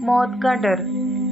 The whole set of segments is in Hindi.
मौत का डर।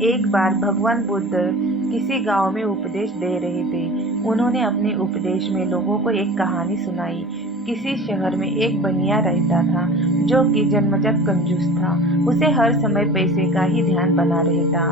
एक बार भगवान बुद्ध किसी गांव में उपदेश दे रहे थे। उन्होंने अपने उपदेश में लोगों को एक कहानी सुनाई। किसी शहर में एक बनिया रहता था जो कि जन्मजात कंजूस था। उसे हर समय पैसे का ही ध्यान बना रहता।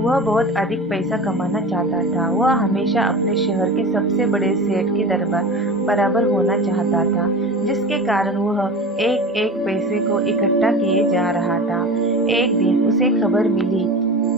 वह बहुत अधिक पैसा कमाना चाहता था। वह हमेशा अपने शहर के सबसे बड़े सेठ के दरबार बराबर होना चाहता था, जिसके कारण वह एक एक पैसे को इकट्ठा किए जा रहा था। एक दिन उसे खबर मिली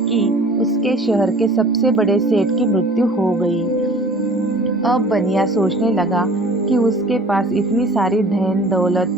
कि उसके शहर के सबसे बड़े सेठ की मृत्यु हो गई। अब बनिया सोचने लगा कि उसके पास इतनी सारी धन दौलत,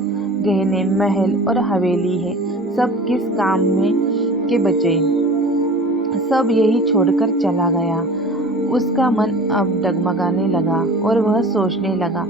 गहने, महल और हवेली है, सब किस काम में के बचे। सब यही छोड़कर चला गया। उसका मन अब डगमगाने लगा और वह सोचने लगा,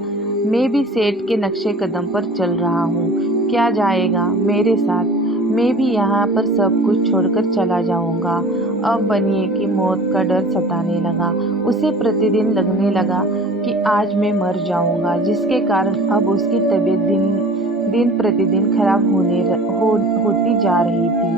मैं भी सेठ के नक्शे कदम पर चल रहा हूँ, क्या जाएगा मेरे साथ, मैं भी यहाँ पर सब कुछ छोड़कर चला जाऊँगा। अब बनिए की मौत का डर सताने लगा। उसे प्रतिदिन लगने लगा कि आज मैं मर जाऊँगा, जिसके कारण अब उसकी तबीयत दिन प्रतिदिन खराब होती जा रही थी।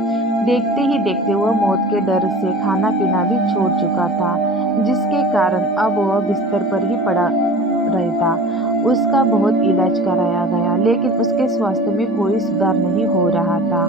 देखते ही देखते वह मौत के डर से खाना पीना भी छोड़ चुका था, जिसके कारण अब वह बिस्तर पर ही पड़ा रहता। उसका बहुत इलाज कराया गया, लेकिन उसके स्वास्थ्य में कोई सुधार नहीं हो रहा था।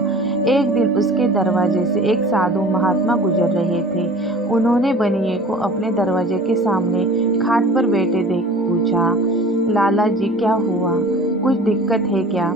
एक दिन उसके दरवाजे से एक साधु महात्मा गुजर रहे थे। उन्होंने बनिए को अपने दरवाजे के सामने खाट पर बैठे देख पूछा, लाला जी क्या हुआ, कुछ दिक्कत है क्या,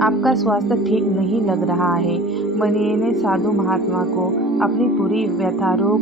आपका स्वास्थ्य ठीक नहीं लग रहा है। बनिए ने साधु महात्मा को अपनी पूरी व्यथा रो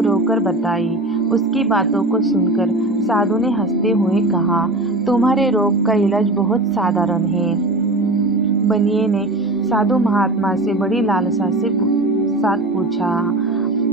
रो कर बताई। उसकी बातों को सुनकर साधु ने हंसते हुए कहा, तुम्हारे रोग का इलाज बहुत साधारण है। बनिए ने साधु महात्मा से बड़ी लालसा से साथ पूछा,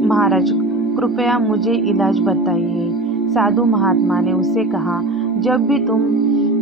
महाराज कृपया मुझे इलाज बताइए। साधु महात्मा ने उसे कहा, जब भी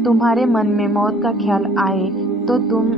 तुम्हारे मन में मौत का ख्याल आए तो तुम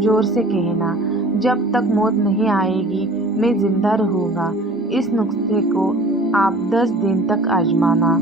जोर से कहना, जब तक मौत नहीं आएगी मैं जिंदा रहूँगा। इस नुस्खे को आप 10 दिन तक आजमाना।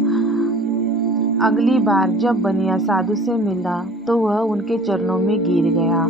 अगली बार जब बनिया साधु से मिला तो वह उनके चरणों में गिर गया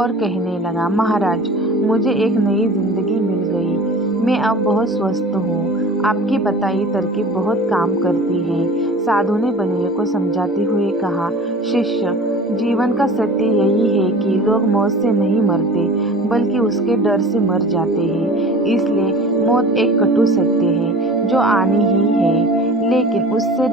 और कहने लगा, महाराज मुझे एक नई जिंदगी मिल गई, मैं अब बहुत स्वस्थ हूँ, आपकी बताई तरकीब बहुत काम करती है। साधु ने बनिए को समझाते हुए कहा, शिष्य जीवन का सत्य यही है कि लोग मौत से नहीं मरते बल्कि उसके डर से मर जाते हैं। इसलिए मौत एक कटु सत्य है जो आनी ही है, लेकिन उससे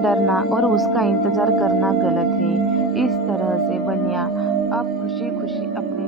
डरना और उसका इंतजार करना गलत है। इस तरह से बनिया अब खुशी खुशी अपने